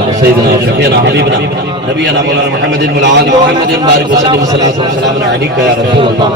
على سيدنا شفيعنا حبيبنا نبينا مولانا محمد وعلى آل محمد بارك وسلم والصلاة والسلام عليك يا رسول الله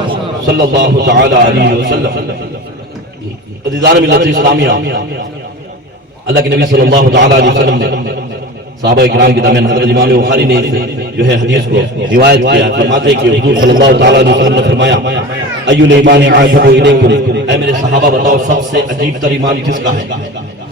صلی اللہ تعالی علیہ وسلم. عزیزان ملت اسلامیہ، اللہ کے نبی صلی اللہ تعالی علیہ وسلم نے صحابہ اکرام کے درمیان حضرت امام بخاری نے جو ہے حدیث کو روایت کیا، فرماتے کہ حضور صلی اللہ تعالی علیہ وسلم نے فرمایا ایو الایمان اعجب الیکم، اے میرے صحابہ بتاؤ سب سے عجیب تر ایمان کس کا ہے،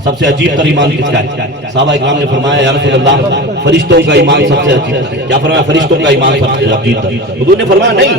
سب سے عجیب تر ایمان کس کا ہے؟ صحابہ اکرام نے فرمایا یا رسول اللہ فرشتوں کا ایمان سب سے عجیب تر ہے. کیا فرمایا؟ فرشتوں کا ایمان سب سے عجیب تر. حضور نے فرمایا نہیں،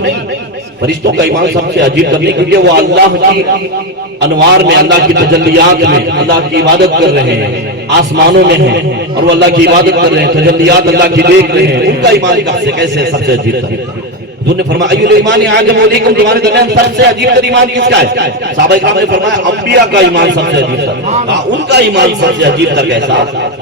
فرشتوں کا ایمان سب سے عجیب تر نہیں، کیونکہ وہ اللہ کی انوار میں، اللہ کی تجلیات میں اللہ کی عبادت کر رہے ہیں، آسمانوں میں ہیں اور وہ اللہ کی عبادت کر رہے ہیں، تجلیات اللہ کی دیکھ رہے ہیں، ان کا ایمان کیسے سب سے عجیب تر ہے؟ حضور نے فرمایا ایو الایمان اعجب الیکم، تمہارے درمیان سب سے عجیب تر ایمان کس کا ہے؟ صحابہ اکرام نے فرمایا انبیاء کا ایمان سب سے عجیب تر. ان کا ایمان سب سے عجیب تر کیسا؟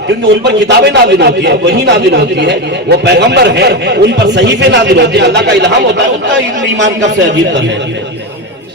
کیونکہ ان پر کتابیں نازل ہوتی ہیں، وحی نازل ہوتی ہے، وہ پیغمبر ہیں، ان پر صحیفے نازل ہوتے ہیں، اللہ کا الہام ہوتا ہے، ان کا ایمان کب سے عجیب تر ہے؟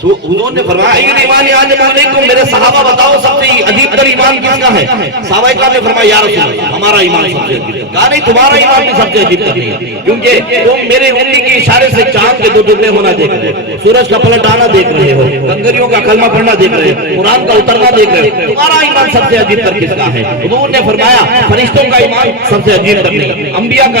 حضور نے فرمایا ایو الایمان اعجب الیکم، میرے صحابہ بتاؤ سب سے عجیب تر ایمان کس کا ہے؟ صحابہ اکرام نے فرمایا یا رسول اللہ ہمارا ایمان سب سے عجیب تر. کہا نہیں، تمہارا ایمان بھی سب سے عجیب تر نہیں ہے، کیونکہ تم میرے انگلی کے اشارے سے چاند کے دو ٹکڑے ہونا دیکھ رہے ہو، سورج کا پلٹ آنا دیکھ رہے ہو، کنگریوں کا کلمہ پڑھنا دیکھ رہے ہو، قرآن کا اترنا دیکھ رہے ہو. تمہارا ایمان سب سے عجیب تر کس کا ہے؟ حضور نے فرمایا فرشتوں کا ایمان سب سے عجیب تر نہیں، انبیاء کا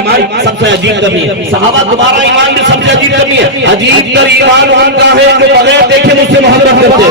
ایمان سب سے عجیب تر نہیں ہے. صحابہ تمہارا ایمان بھی سب سے عجیب تر نہیں ہے، عجیب تر ایمان ان کا ہے جو بغیر دیکھے مجھ سے محبت کرتے ہیں.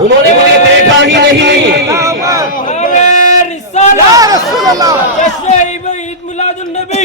انہوں نے مجھے دیکھا ہی نہیں.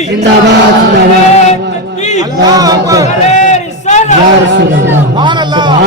زندہ باد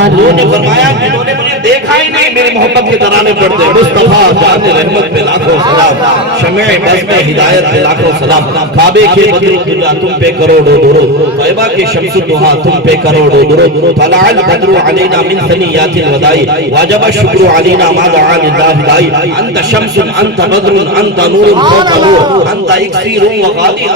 انہوں نے فرمایا جنہوں نے مجھے دیکھا ہی نہیں میری محبت کے ترانے پڑھتے ہیں. مصطفیٰ جان رحمت پہ لاکھوں سلام، شمع بزم ہدایت پہ لاکھوں سلام، کعبے کے بدر الدجا تم پہ کروڑوں درود، طیبہ کے شمس الضحیٰ تم پہ کروڑوں درود، طلع البدر علینا من ثنیات الوداع واجب الشکر علینا ما دعا للہ داعی، انت شمس انت بدر انت نور فوق نور، انت اکسیر وغالی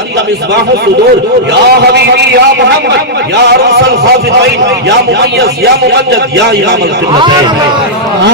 انت مصباح الصدور، یا حبیبی یا محمد یا عروس الخافقین یا ممیز یا ممجد یا امام القبلتین.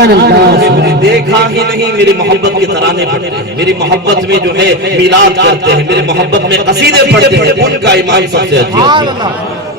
مجھے دیکھا ہی نہیں، میری محبت کے ترانے پڑھتے ہیں، میری محبت میں جو ہے میلاد کرتے ہیں، میری محبت میں قصیدے پڑھتے ہیں، ان کا ایمان سب سے عجیب ہے.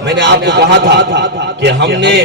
میں نے آپ کو کہا تھا کہ ہم نے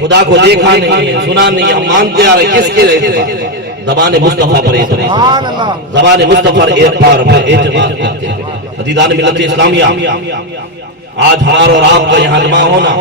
خدا کو دیکھا نہیں، سنا نہیں، ہم مانتے آ رہے کس کے رہتے زبان مصطفیٰ پر اعتماد، زبان مصطفیٰ پر اعتماد کرتے ہیں. عزیزان ملت اسلامیہ، آج ہمارا اور آپ کا یہاں جمع ہونا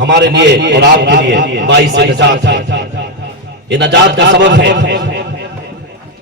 ہمارے لیے اور آپ کے لیے باعث نجات ہے. یہ نجات کا سبب ہے.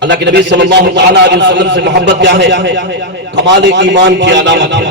اللہ کے نبی صلی اللہ علیہ وسلم سے محبت کیا ہے؟ کمال ایمان کی علامت ہے.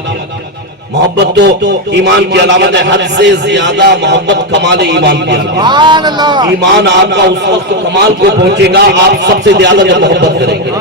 محبت تو ایمان کی علامت ہے، حد سے زیادہ محبت کمال ایمان کی علامت ہے. ایمان آپ کا اس وقت کمال کو پہنچے گا آپ سب سے زیادہ جب محبت کریں گے.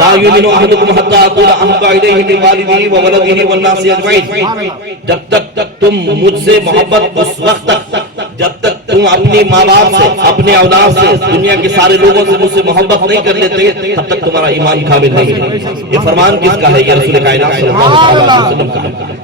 لا یؤمن احدکم حتی اکون احب الیہ من والدہ وولدہ والناس اجمعین. جب تک تم مجھ سے محبت، اس وقت تک جب تک تم اپنی ماں باپ سے، اپنے اولاد سے، دنیا کے سارے لوگوں سے مجھ سے محبت نہیں کر لیتے، تب تک تمہارا ایمان کامل نہیں ہے. یہ فرمان کس کا ہے؟ یہ رسول کائنات صلی اللہ علیہ وسلم کا ہے.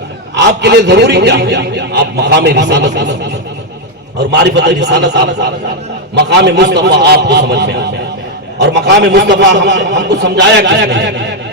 آپ کے لیے ضروری کیا ہے؟ آپ مقام رسالت اور معرفت رسالت، مقام مصطفیٰ آپ کو سمجھ میں آتا ہے. اور مقام مصطفیٰ ہم کو سمجھایا کس نے؟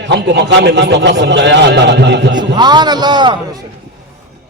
ہم کو مقام مصطفیٰ سمجھایا اللہ رب العزت. سبحان اللہ.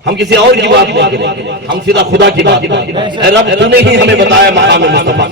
ہم کسی اور کی بات نہیں کریں، ہم سیدھا خدا کی بات کریں. اے رب تو نے ہی ہمیں بتایا مقام مصطفیٰ،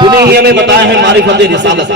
تو نے ہی ہمیں بتایا ہے معرفت رسالت.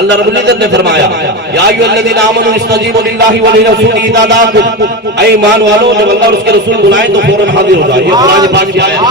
اللہ رب العزت نے فرمایا یا ایھا الذین آمنوا استجیبوا للہ ولرسولہ اذا دعاکم، اے ایمان والو جب اللہ اور اس کے رسول بلائیں تو فوراً حاضر ہو جائے. یہ قرآن پاک کی آیت ہے.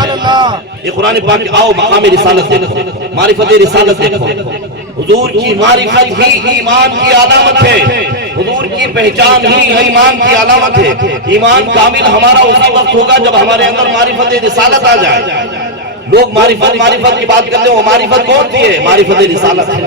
یہ قرآن پاک آؤ مقام رسالت دیکھو، معرفت رسالت دیکھو. حضور کی معرفت ہی ایمان کی علامت ہے، حضور کی پہچان ہی ایمان کی علامت ہے. ایمان کامل ہمارا اسی وقت ہوگا جب ہمارے اندر معرفت رسالت آ جائے. لوگ معرفت کی بات کرتے ہیں، وہ معرفت کون سی ہے؟ معرفت رسالت ہے.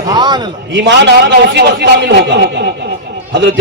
ایمان آپ کا اسی وقت کامل ہوگا. حضرت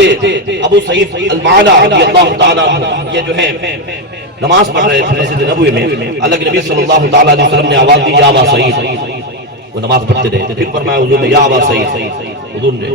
ابو سعید المعلا رضی اللہ تعالیٰ یہ جو ہے نماز پڑھ رہے تھے مسجد نبوی میں. اللہ کے نبی صلی اللہ تعالیٰ علیہ وسلم نے آواز دی یا ابا سعید. وہ نماز پڑھتے رہے تھے. پھر فرمایا حضور نے یا ابا سعید. حضور نے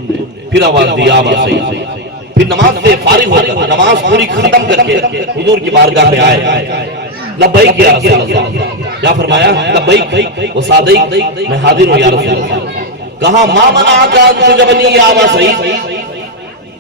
پھر آواز دی یا ابا سعید. پھر نماز سے فارغ ہو کر نماز پوری ختم کر کے حضور کی بارگاہ میں آئے. لبیک یا رسول اللہ. کیا فرمایا؟ لبیک و صادق، میں حاضر ہوں یا رسول اللہ. کہا ما منعک ان تجبنی یا ابا سعید،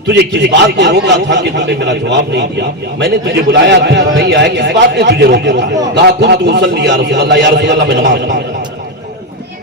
تجھے کس بات نے روکا تھا کہ تم نے میرا جواب نہیں دیا؟ میں نے تجھے بلایا تو نہیں آیا، کس بات نے تجھے روکا تھا؟ کہا کنت اصلی یا رسول اللہ، یا رسول اللہ میں نماز پڑھتا ہوں،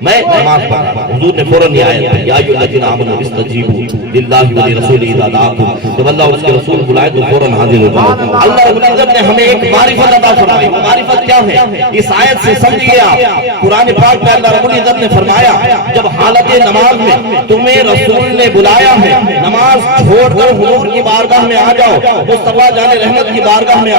میں نماز پڑھتا ہوں۔ حضور نے فوراً یہ آیت پڑھی، یا ایھا الذین آمنوا استجیبوا للہ ولرسولہ اذا دعاکم، جب اللہ اور اس کے رسول بلائے تو فوراً حاضر ہو جاؤ۔ اللہ رب العزت نے ہمیں ایک معرفت عطا فرمائی۔ معرفت کیا ہے؟ اس آیت سے سمجھیے آپ، قرآن پاک میں اللہ رب العزت نے فرمایا جب حالت نماز میں تمہیں رسول نے بلایا ہے، نماز چھوڑ کر حضور کی بارگاہ میں آ جاؤ، مصطفیٰ جان رحمت کی بارگاہ میں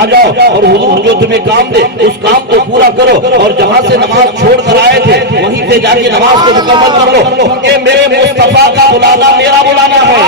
آ جاؤ، اور حضور جو تمہیں کام دے اس کام کو پورا کرو، اور جہاں سے نماز چھوڑ کر آئے تھے وہیں سے جا کے نماز کو مکمل کر لو، کیونکہ میرے مصطفیٰ کا بلانا میرا بلانا ہے،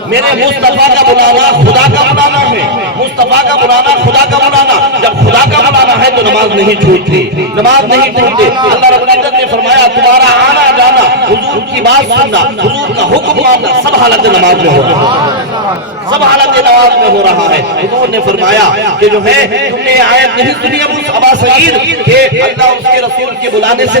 میرے مصطفیٰ کا بلانا خدا کا بلانا ہے، مصطفیٰ کا بلانا خدا کا بلانا، جب خدا کا بلانا ہے تو نماز نہیں چھوٹتی، نماز نہیں چھوٹتی۔ اللہ رب العزت نے فرمایا تمہارا آنا جانا، حضور کی بات سننا، حضور کا حکم ماننا، سب حالت نماز میں ہو رہا ہے، سب حالت نماز میں ہو رہا ہے۔ حضور نے فرمایا کہ جو ہے تم نے آیت نہیں سنی ابا سعید کہ اللہ اس کے رسول کے بلانے سے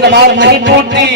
نماز نہیں ٹوٹتی،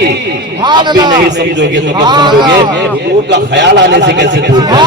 اب بھی نہیں سمجھو گے تو کب سمجھو گے؟ حضور کا خیال آنے سے کیسے ٹوٹ جاتی ہے؟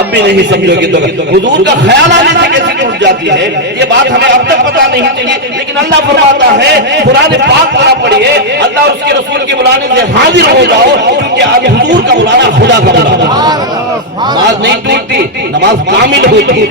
اب بھی نہیں سمجھو گے تو حضور کا خیال آنے سے کیسے ٹوٹ جاتی ہے؟ یہ بات ہمیں اب تک پتہ نہیں چاہیے، لیکن اللہ فرماتا ہے قرآن پاک پڑھا پڑھیے، اللہ اور اس کے رسول کے بلانے سے حاضر ہو جاؤ، کیونکہ اب حضور کا بلانا خدا کا بلانا، نماز نہیں ٹوٹتی، نماز کامل ہوتی ہے،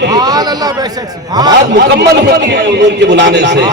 نماز مکمل ہوتی ہے حضور کے بلانے سے۔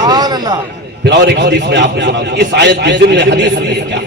پھر اور ایک حدیث میں آپ کو سنا دوں، اس آیت کی ضمن حدیث ہوئی ہے کیا؟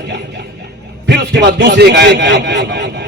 پھر اس کے بعد دوسری ایک آیت میں آپ کو سنا دوں،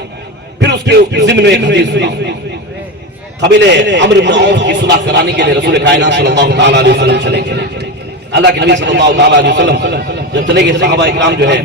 پھر اس کے ضمن میں ایک حدیث سنا دوں۔ قبیلہ عمرو بن عوف کی صلح کرانے کے لیے رسول کائنات صلی اللہ تعالیٰ علیہ وسلم چلے گئے۔ اللہ کے نبی صلی اللہ تعالیٰ علیہ وسلم جب چلے گئے، صحابہ اکرام جو ہے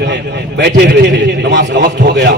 بیٹھے ہوئے تھے، نماز کا وقت ہو گیا،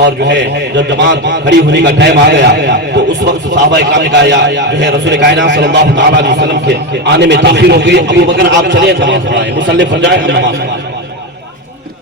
اور جو ہے جب جماعت کھڑی ہونے کا ٹائم آ گیا تو اس وقت صحابہ اکرام نے کہا جو ہے رسول کائنات صلی اللہ تعالیٰ علیہ وسلم کے آنے میں تاخیر ہو گئی، ابو بکر آپ چلے نماز پڑھائیں، مصلی پر جائیں، ہم نماز پڑھائیں۔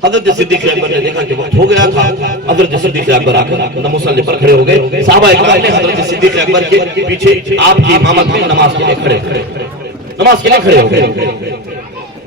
حضرت صدیق اکبر نے دیکھا کہ وقت ہو گیا تھا، حضرت صدیق اکبر آ کر مصلی پر کھڑے ہو گئے۔ صحابہ اکرام نے حضرت صدیق اکبر کے پیچھے آپ کی امامت میں نماز کے لیے کھڑے ہو گئے۔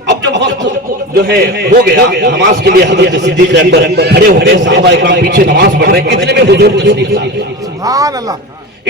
اب جب وقت جو ہے ہو گیا نماز کے لیے، حضرت صدیق اکبر کھڑے ہو گئے، صحابہ اکرام پیچھے نماز پڑھ رہے ہیں، اتنے میں حضور تشریف لائے، سبحان اللہ،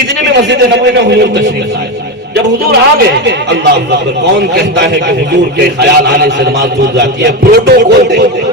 اتنے میں مسجد نبوی میں حضور تشریف لائے۔ جب حضور آ گئے، اللہ اکبر، کون کہتا ہے کہ حضور کے خیال آنے سے نماز ٹوٹ جاتی ہے؟ پروٹوکول دیکھو،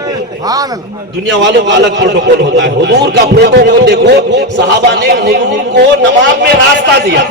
دنیا والوں کا الگ پروٹوکول ہوتا ہے، حضور کا پروٹوکول دیکھو۔ صحابہ نے حضور کو نماز میں راستہ دیا،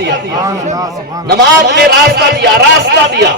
نماز میں راستہ دیا۔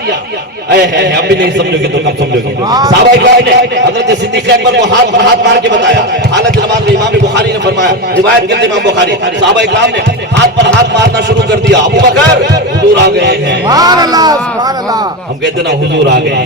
اب بھی نہیں سمجھو گے تو کب سمجھو گے؟ صحابہ اکرام نے حضرت صدیق اکبر کو ہاتھ پر ہاتھ مار کے بتایا، حالت نماز میں امام بخاری نے فرمایا، روایت کرتے امام بخاری، صحابہ اکرام نے ہاتھ پر ہاتھ مارنا شروع کر دیا، ابو بکر حضور آ گئے ہیں، ہم کہتے ہیں نا حضور آ گئے ہیں،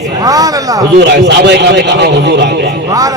حضور آئے، صحابہ اکرام نے کہا حضور آ گئے ہیں،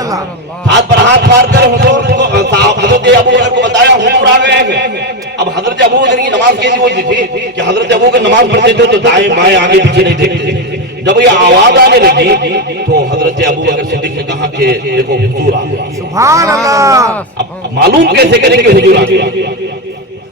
ہاتھ پر ہاتھ مار کر حضور کو حضرت ابو بکر کو بتایا حضور آ گئے ہیں۔ اب حضرت ابو بکر کی نماز کیسی ہوتی تھی کہ حضرت ابو بکر نماز پڑھتے تھے تو دائیں بائیں آگے پیچھے نہیں دیکھتے، جب یہ آواز آنے لگی تو حضرت ابو بکر صدیق نے کہا کہ دیکھو حضور آ گئے، سبحان اللہ۔ اب معلوم کیسے کریں کہ حضور آ گئے؟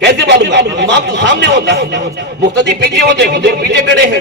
کیسے معلوم؟ امام تو سامنے ہوتا ہے، مقتدی پیچھے ہوتے ہیں، حضور پیچھے کھڑے ہیں،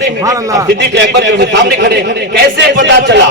صدیق اکبر جو ہے سامنے کھڑے ہیں، کیسے پتہ چلا؟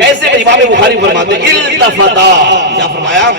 کیسے؟ امام بخاری فرماتے التفتا، کیا فرمایا؟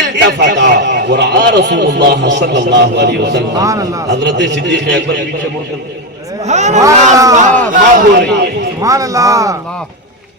التفتا ورعا رسول اللہ صلی اللہ علیہ وسلم، حضرت صدیق اکبر پیچھے مڑ کر نماز ہو رہی ہے، سبحان اللہ،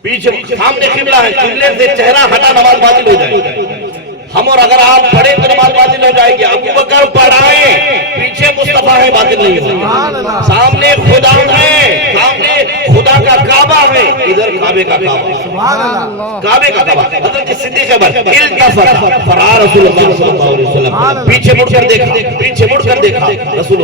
پیچھے سامنے قبلہ ہے، قبلے سے چہرہ ہٹا نماز باطل ہو جائے، ہم اور اگر آپ پڑھیں تو نماز باطل ہو جائے گی۔ ابو بکر پڑھائیں، پیچھے مصطفیٰ ہے، باطل نہیں ہوگا، سامنے خدا ہے، سامنے خدا کا کعبہ ہے، ادھر کعبے کا کعبہ، کعبے کا کعبہ۔ حضرت صدیق اکبر التفت فرا رسول اللہ صلی اللہ علیہ وسلم، پیچھے مڑ کر دیکھا، پیچھے مڑ کر دیکھا رسول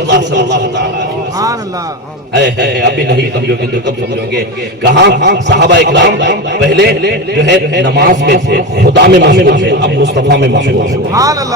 اللہ صلی اللہ تعالیٰ علیہ وسلم۔ ابھی نہیں سمجھو گے تو کب سمجھو گے؟ کہاں صحابہ اکرام پہلے جو ہے نماز میں تھے، خدا میں مشغول تھے، اب مصطفیٰ میں مشغول ہیں،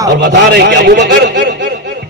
اور بتا رہے ہیں کہ ابو بکر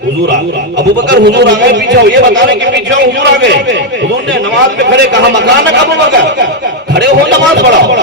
حضور آ گئے، ابو بکر حضور آ گئے، پیچھے ہو، یہ بتا رہے ہیں کہ پیچھے حضور آ گئے۔ حضور نے نماز میں کھڑے کہا مکانک ابو بکر، کھڑے ہو نماز پڑھو،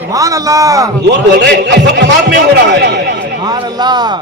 سبحان اللہ۔ حضور بول رہے اب سب نماز میں ہو رہا ہے، سبحان اللہ۔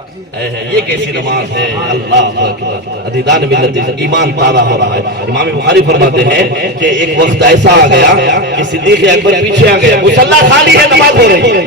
یہ کیسی نماز ہے؟ اللہ اکبر، عزیزان ملت، ایمان تازہ ہو رہا ہے۔ امام بخاری فرماتے ہیں کہ ایک وقت ایسا آ گیا کہ صدیق اکبر پیچھے آ گیا، مصلی خالی ہے، نماز ہو رہی ہے،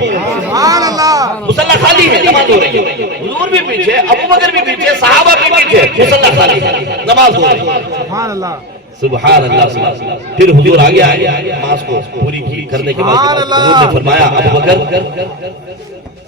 مصلی خالی ہے، نماز ہو رہی ہے، حضور بھی پیچھے، ابو بکر بھی پیچھے، صحابہ بھی پیچھے، مصلی خالی ہے، نماز ہو رہی ہے۔ سبحان اللہ سبحان اللہ۔ پھر حضور آگے آئے، نماز کو پوری کی کرنے کے بعد حضور نے فرمایا ابو بکر،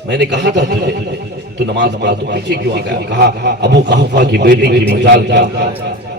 میں نے کہا تھا تجھے تو نماز پڑھا، تو پیچھے کیوں آ گیا؟ کہا ابو قحافہ کی بیٹی کی مجال کیا؟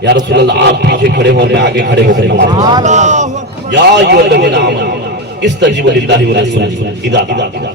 یا رسول اللہ آپ پیچھے کھڑے ہو اور میں آگے کھڑے ہو کر نماز پڑھا۔ یا ایھا الذین آمنوا استجیبوا للہ وللرسول اذا دعاکم۔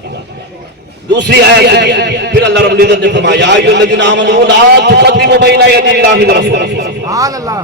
دوسری آیت پھر اللہ رب العزت نے فرمایا یا ایھا الذین آمنوا لا تقدموا بین یدی اللہ ورسولہ۔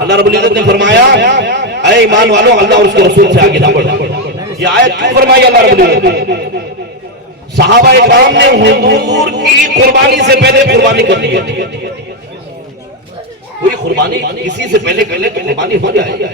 اللہ رب العزت نے فرمایا اے ایمان والو، اللہ اور اس کے رسول سے آگے نہ بڑھو۔ یہ آیت کیوں فرمائی اللہ رب العزت نے؟ صحابہ اکرام نے حضور کی قربانی سے پہلے قربانی کر لی ہے۔ کوئی قربانی کسی سے پہلے کر لے تو قربانی ہو جائے گی۔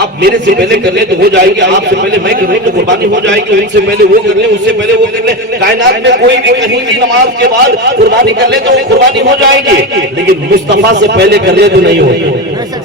آپ میرے سے پہلے کر لیں تو ہو جائے گی، آپ سے پہلے میں کر لوں تو قربانی ہو جائے گی، ان سے پہلے وہ کر لیں، اس سے پہلے وہ کر لیں۔ کائنات میں کوئی بھی کہیں بھی نماز کے بعد قربانی کر لے تو وہ قربانی ہو جائے گی، لیکن مصطفیٰ سے پہلے کر لے تو نہیں ہوگی۔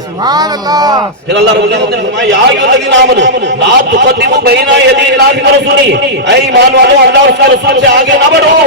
سبحان اللہ۔ پھر اللہ رب العزت نے فرمایا یا ایھا الذین آمنوا لا تقدموا بین یدی اللہ ورسولہ، اے ایمان والو اللہ اور اس کے رسول سے آگے نہ بڑھو۔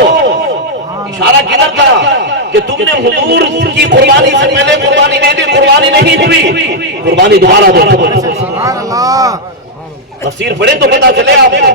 اشارہ کدھر تھا کہ تم نے حضور کی قربانی سے پہلے قربانی دے دی، قربانی نہیں ہوئی، قربانی دوبارہ دو۔ سبحان اللہ۔ تفسیر پڑھیں تو پتہ چلے آپ کو،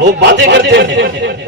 لوگ باتیں کرتے ہیں،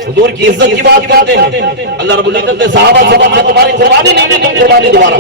حضور کی عزت کی بات کرتے ہیں، اللہ رب العزت نے صحابہ سے فرمایا تمہاری قربانی نہیں دی، تم قربانی دوبارہ۔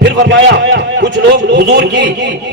پھر فرمایا کچھ لوگ حضور کی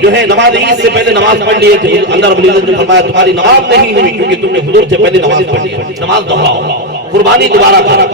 جو ہے نماز عید سے پہلے نماز پڑھ لیے تھے، اللہ رب العزت نے فرمایا تمہاری نماز نہیں ہوئی کیونکہ تم نے حضور سے پہلے نماز پڑھ لی، نماز دوہراؤ، قربانی دوبارہ کرو۔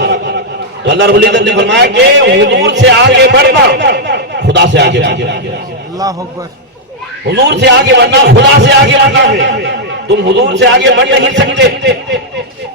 تو اللہ رب العزت نے فرمایا کہ حضور سے آگے بڑھنا خدا سے آگے بڑھنا، اللہ اکبر، حضور سے آگے بڑھنا خدا سے آگے بڑھنا ہے۔ تم حضور سے آگے بڑھ نہیں سکتے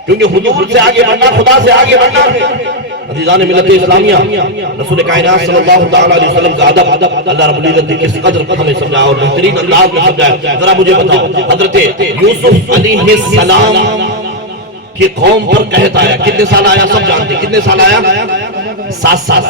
کیونکہ حضور سے آگے بڑھنا خدا سے آگے بڑھنا ہے۔ عزیزان ملت اسلامیہ، رسول کائنات صلی اللہ تعالیٰ علیہ وسلم کا ادب اللہ رب العزت نے کس قدر ہمیں سمجھایا اور بہترین انداز میں سمجھایا۔ ذرا مجھے بتاؤ، حضرت یوسف علیہ السلام کہ قوم پر قحط آیا، کتنے سال آیا سب جانتے، کتنے سال آیا؟ 7 سال۔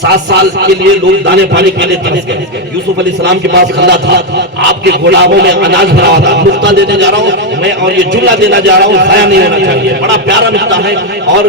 7 سال کے لیے لوگ دانے پانی کے لیے ترس گئے۔ یوسف علیہ السلام کے پاس کھلا تھا، آپ کے گھوڑاوں میں اناج بھرا ہوا تھا۔ نقطہ دینے جا رہا ہوں میں اور یہ جملہ دینا جا رہا ہوں، ضائع نہیں ہونا چاہیے، بڑا پیارا نقطہ ہے اور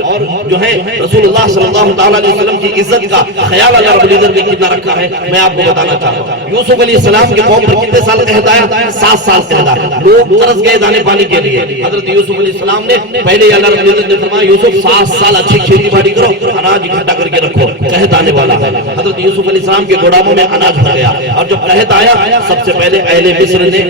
جو ہے رسول اللہ صلی اللہ تعالیٰ علیہ وسلم کی عزت کا خیال اللہ رب العزت نے کتنا رکھا ہے میں آپ کو بتانا چاہتا ہوں۔ یوسف علیہ السلام کے قوم پر کتنے سال قحط آیا؟ 7 سال قحط آیا، لوگ ترس گئے دانے پانی کے لیے۔ حضرت یوسف علیہ السلام نے پہلے اللہ رب العزت نے فرمایا یوسف 7 سال اچھی کھیتی باڑی کرو، اناج اکٹھا کر کے رکھو، قحط آنے والا ہے۔ حضرت یوسف علیہ السلام کے گوداموں میں اناج بھر گیا اور جب قحط آیا سب سے پہلے اہل مصر نے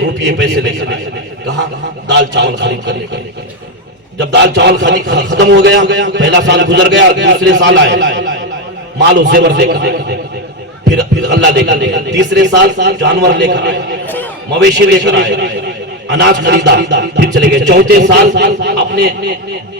روپیے پیسے لے کر کہا دال چاول خرید کر لے کر۔ جب دال چاول ختم ہو گیا، پہلا سال گزر گیا، دوسرے سال آئے مال و زیور لے کر، پھر غلہ لے کر، تیسرے سال جانور لے کر آئے، مویشی لے کر آئے، اناج خریدا، پھر چلے گئے۔ چوتھے سال اپنے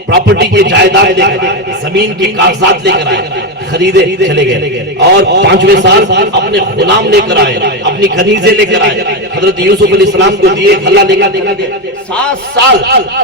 پراپرٹی کے جائیداد لے کر آئے، زمین کے کاغذات لے کر آئے، خریدے چلے گئے۔ اور 5ویں سال اپنے غلام لے کر آئے، اپنی کنیزیں لے کر آئے، حضرت یوسف علیہ السلام کو دیے، غلہ لے کر گئے۔ 7 سال،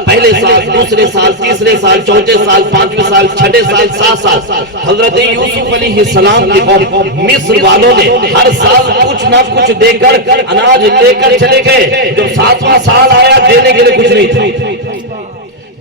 پہلے سال، دوسرے سال، تیسرے سال، چوتھے سال، 5ویں سال، 6ویں سال، 7 سال حضرت یوسف علیہ السلام کی قوم مصر والوں نے ہر سال کچھ نہ کچھ دے کر اناج لے کر چلے گئے۔ جب 7واں سال آیا دینے کے لیے کچھ نہیں تھا،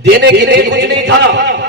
دینے کے لیے کچھ نہیں تھا،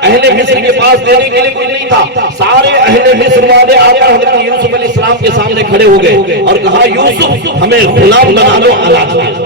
اہل مصر کے پاس دینے کے لیے کچھ نہیں تھا۔ سارے اہل مصر والے آ کر حضرت یوسف علیہ السلام کے سامنے کھڑے ہو گئے اور کہا یوسف ہمیں غلام بنا لو، اناج دے دو،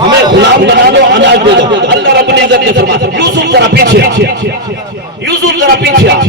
ہمیں غلام بنا لو، اناج دے دو۔ اللہ رب العزت نے فرمایا یوسف ذرا پیچھے آ، یوسف ذرا پیچھے آ،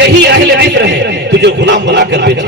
یہی اہل مصر ہے تجھے غلام بنا کر بھیجا،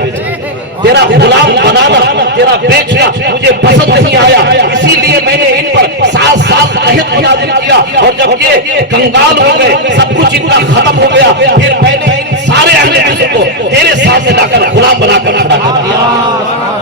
تیرا غلام بنانا، تیرا بیچنا مجھے پسند نہیں آیا، اسی لیے میں نے ان پر 7 سال قحط نازل کیا اور جب یہ کنگال ہو گئے، سب کچھ ان کا ختم ہو گیا، پھر میں نے ان سارے اہل مصر کو تیرے ساتھ لا کر غلام بنا کر کھڑا کر دیا۔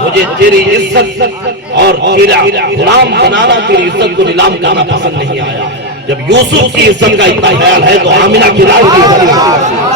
مجھے تیری عزت اور تیرا غلام بنانا، تیری عزت کو نیلام کرنا پسند نہیں آیا۔ جب یوسف کی عزت کا اتنا خیال ہے تو آمنہ کی لال کی عزت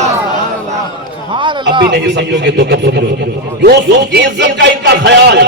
اب بھی نہیں سمجھو گے تو کب سمجھو گے؟ یوسف کی عزت کا اتنا خیال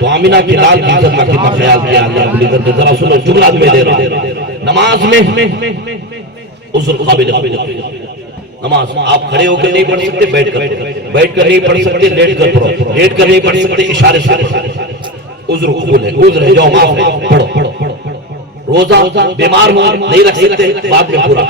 تو آمنہ کی لال کی عزت کا کتنا خیال کیا اللہ رب العزت نے۔ ذرا سنو جملہ میں دے رہا ہوں، نماز میں عذر قابل، نماز آپ کھڑے ہو کر نہیں پڑھ سکتے، بیٹھ کر نہیں پڑھ سکتے، لیٹ کر پڑھو، لیٹ کر نہیں پڑھ سکتے، اشارے سے پڑھو، عذر قبول ہے، عذر ہے، جاؤ معاف ہے، پڑھو۔ روزہ بیمار ہو نہیں رکھ سکتے، بعد میں پورا،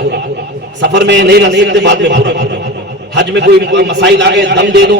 سفر میں نہیں رکھ سکتے، بعد میں پورا، حج میں کوئی مسائل آگئے دم دے دو،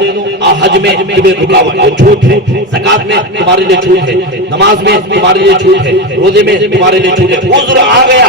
حج میں تمہیں رکاوٹ چھوٹ ہے، زکات میں تمہارے لیے چھوٹ ہے، نماز میں تمہارے لیے چھوٹ ہے، روزے میں تمہارے لیے چھوٹ ہے، عذر آ گیا،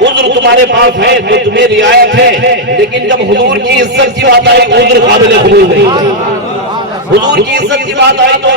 عذر تمہارے پاس ہے تو تمہیں رعایت ہے، لیکن جب حضور کی عزت کی بات آئی عذر قابل قبول نہیں، حضور کی عزت کی بات آئی تو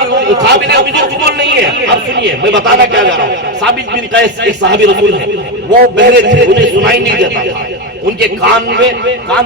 قابل قبول نہیں ہے۔ اب سنیے میں بتانا کیا جا رہا ہوں۔ ثابت بن قیس ایک صحابی رسول ہے، وہ بہرے تھے، انہیں سنائی نہیں دیتا تھا، ان کے کان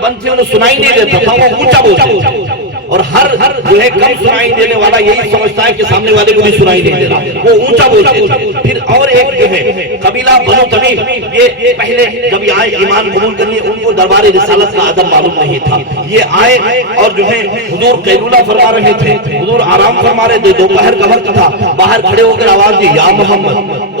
بند تھے، انہیں سنائی نہیں دیتا تھا، وہ اونچا بولتے، اور ہر جو ہے کم سنائی دینے والا یہی سمجھتا ہے کہ سامنے والے کو بھی سنائی نہیں دے رہا، وہ اونچا بولتے تھے۔ پھر اور ایک جو ہے قبیلہ بنو تمیم، یہ پہلے جب یہ آئے ایمان قبول کرنے، ان کو دربار رسالت کا ادب معلوم نہیں تھا، یہ آئے اور جو ہے حضور قیلولہ فرما رہے تھے، حضور آرام فرما رہے تھے، دوپہر کا وقت تھا، باہر کھڑے ہو کر آواز دی، یا محمد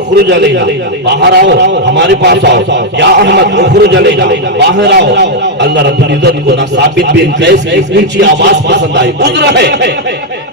اخرج علینا، باہر آؤ ہمارے پاس آؤ، یا احمد اخرج علینا، باہر آؤ۔ اللہ رب العزت کو نہ ثابت بن قیس کی اونچی آواز پسند آئی، عذر ہے،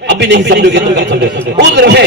ابھی نہیں سمجھو گے تو کب سمجھو، عذر ہے،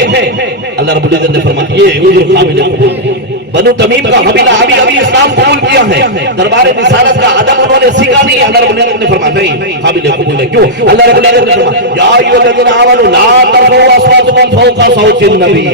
اللہ رب العزت نے فرمایا یہ عذر قابل قبول ہے۔ بنو تمیم کا قبیلہ ابھی اسلام قبول کیا ہے، دربار رسالت کا ادب انہوں نے سیکھا نہیں، اللہ رب العزت نے فرمایا نہیں قابل قبول ہے، کیوں؟ اللہ رب العزت نے فرمایا یا ایھا الذین آمنوا لا ترفعوا اصواتکم فوق صوت النبی،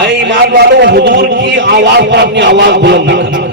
اے ایمان والو حضور کی آواز پر اپنی آواز بلند نہ کرنا۔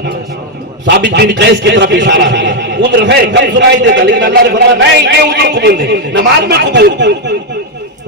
ثابت بن قیس کی طرف اشارہ ہے، عذر ہے، کم سنائی دیتا، لیکن اللہ نے فرمایا نہیں یہ عذر قبول نہیں، نماز میں قبول،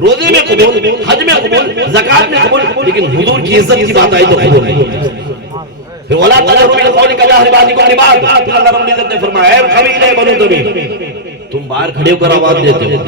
روزے میں قبول، حج میں قبول، زکات میں قبول، لیکن حضور کی عزت کی بات آئی تو قبول نہیں۔ پھر وَلَا تَجْهَرُوا بِالْقَوْلِ كَجَهْرِ بَعْضِكُمْ لِبَعْضٍ، اللہ رب العزت نے فرمایا اے قبیلہ بنو تمیم، تم باہر کھڑے ہو کر آواز دیتے ہو،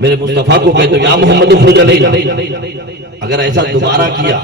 میرے مصطفیٰ کو کہتے ہو یا محمد اخرج علینا، اگر ایسا دوبارہ کیا،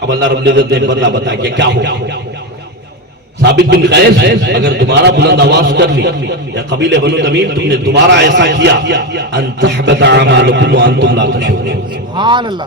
اب اللہ رب العزت نے بدلہ بتایا کہ کیا ہوگا۔ ثابت بن قیس اگر دوبارہ بلند آواز کر لی، یا قبیلہ بنو تمیم تم نے دوبارہ ایسا کیا، ان تحبط اعمالکم وانتم لا تشعرون،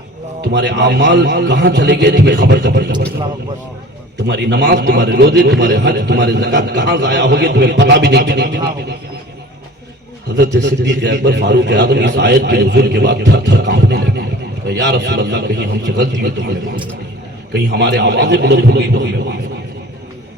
تمہارے اعمال کہاں چلے گئے تمہیں خبر نہیں، تمہاری نماز، تمہارے روزے، تمہارے حج، تمہارے زکات کہاں ضائع ہو گئے تمہیں پتہ بھی نہیں چلا۔ حضرت صدیق اکبر فاروق اعظم اس آیت کے نزول کے بعد تھر تھر کانپنے لگے، یا رسول اللہ کہیں ہم سے غلطی ہوئی تو ہمیں معاف کر، کہیں ہمارے آوازیں بلند ہو گئی تو ہمیں معاف کر۔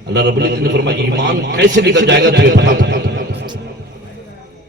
اللہ رب العزت نے فرمایا ایمان کیسے نکل جائے گا تمہیں پتہ تھا۔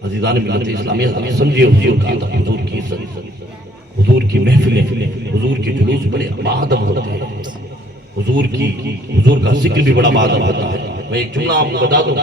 عزیزان ملت اسلامیہ سمجھے حضور کا ادب، حضور کی عزت، حضور کی محفلیں، حضور کے جلوس بڑے بادب ہوتے ہیں، حضور کا ذکر بھی بڑا بادب ہوتا ہے۔ میں ایک جملہ آپ کو بتا دوں،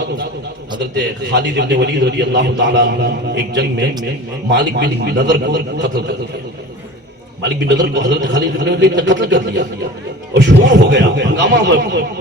حضرت خالد بن ولید رضی اللہ تعالیٰ عنہ ایک جنگ میں مالک بن نضر کو قتل کر دیا، مالک بن نضر کو حضرت خالد بن ولید نے قتل کر دیا، اور شور ہو گیا، ہنگامہ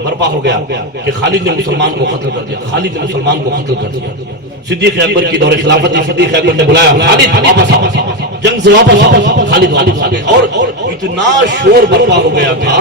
برپا ہو گیا کہ خالد نے مسلمان کو قتل کر دیا، خالد نے مسلمان کو قتل کر دیا۔ صدیق اکبر کی دور خلافت تھی، صدیق اکبر نے بلایا خالد واپس آؤ، جنگ سے واپس آؤ، خالد واپس آ گئے، اور اتنا شور برپا ہو گیا تھا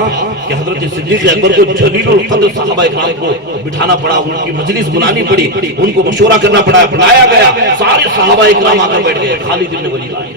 کہ حضرت صدیق اکبر کو جلیل القدر صحابہ اکرام کو بٹھانا پڑا، ان کی مجلس بلانی پڑی، ان کو مشورہ کرنا پڑا، بلایا گیا، سارے صحابہ اکرام آ کر بیٹھ گئے، خالد بن ولید آئے،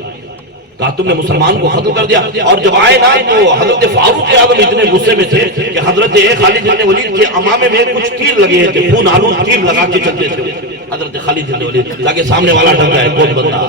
کہا تم نے مسلمان کو قتل کر دیا، اور جب آئے نا تو حضرت فاروق اعظم اتنے غصے میں تھے کہ حضرت خالد بن ولید کے امامے میں کچھ تیر لگے تھے، خون آلود تیر لگا کے چلتے تھے حضرت خالد بن ولید، تاکہ سامنے والا ڈر جائے کون بندہ،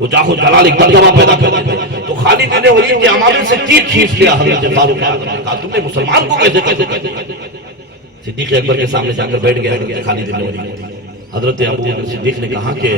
وہ جاہو جلال ایک دبدبہ پیدا کر دیتے، تو خالد بن ولید کے امامے سے تیر کھینچ لیا حضرت فاروق اعظم نے، کہا تم نے مسلمان کو کیسے قتل کر دیا۔ صدیق اکبر کے سامنے جا کر بیٹھ گیا حضرت خالد بن ولید، حضرت ابو بکر صدیق نے کہا کہ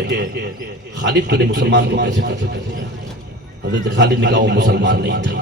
خالد تو نے مسلمان کو کیسے قتل کر دیا؟ حضرت خالد نے کہا وہ مسلمان نہیں تھا،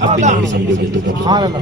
اب بھی نہیں سمجھو گے تو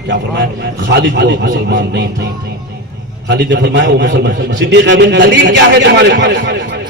کیا فرمایا؟ خالد وہ مسلمان نہیں تھا، خالد نے فرمایا وہ مسلمان۔ صدیق اکبر دلیل کیا ہے تمہارے پاس؟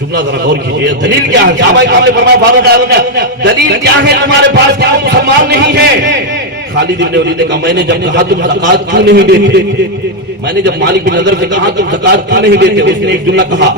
جملہ ذرا غور کیجئے، دلیل کیا ہے؟ صحابہ کرام نے فرمایا فاروق اعظم نے دلیل کیا ہے تمہارے پاس کہ وہ مسلمان نہیں ہے؟ خالد بن ولید نے کہا میں نے جب کہا تم زکات کیوں نہیں دیتے، میں نے جب مالک بن نضر سے کہا تم زکات کیوں نہیں دیتے، اس نے ایک جملہ کہا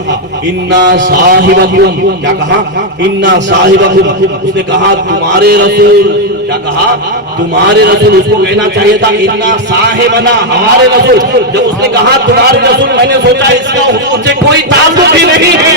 انا صاحبکم، کیا کہا؟ انا صاحبکم، اس نے کہا تمہارے رسول، کیا کہا؟ تمہارے رسول، اس کو کہنا چاہیے تھا انا صاحبنا، ہمارے رسول، جب اس نے کہا تمہارے رسول میں نے سوچا اس کا حضور سے کوئی تعلق ہی نہیں ہے۔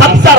70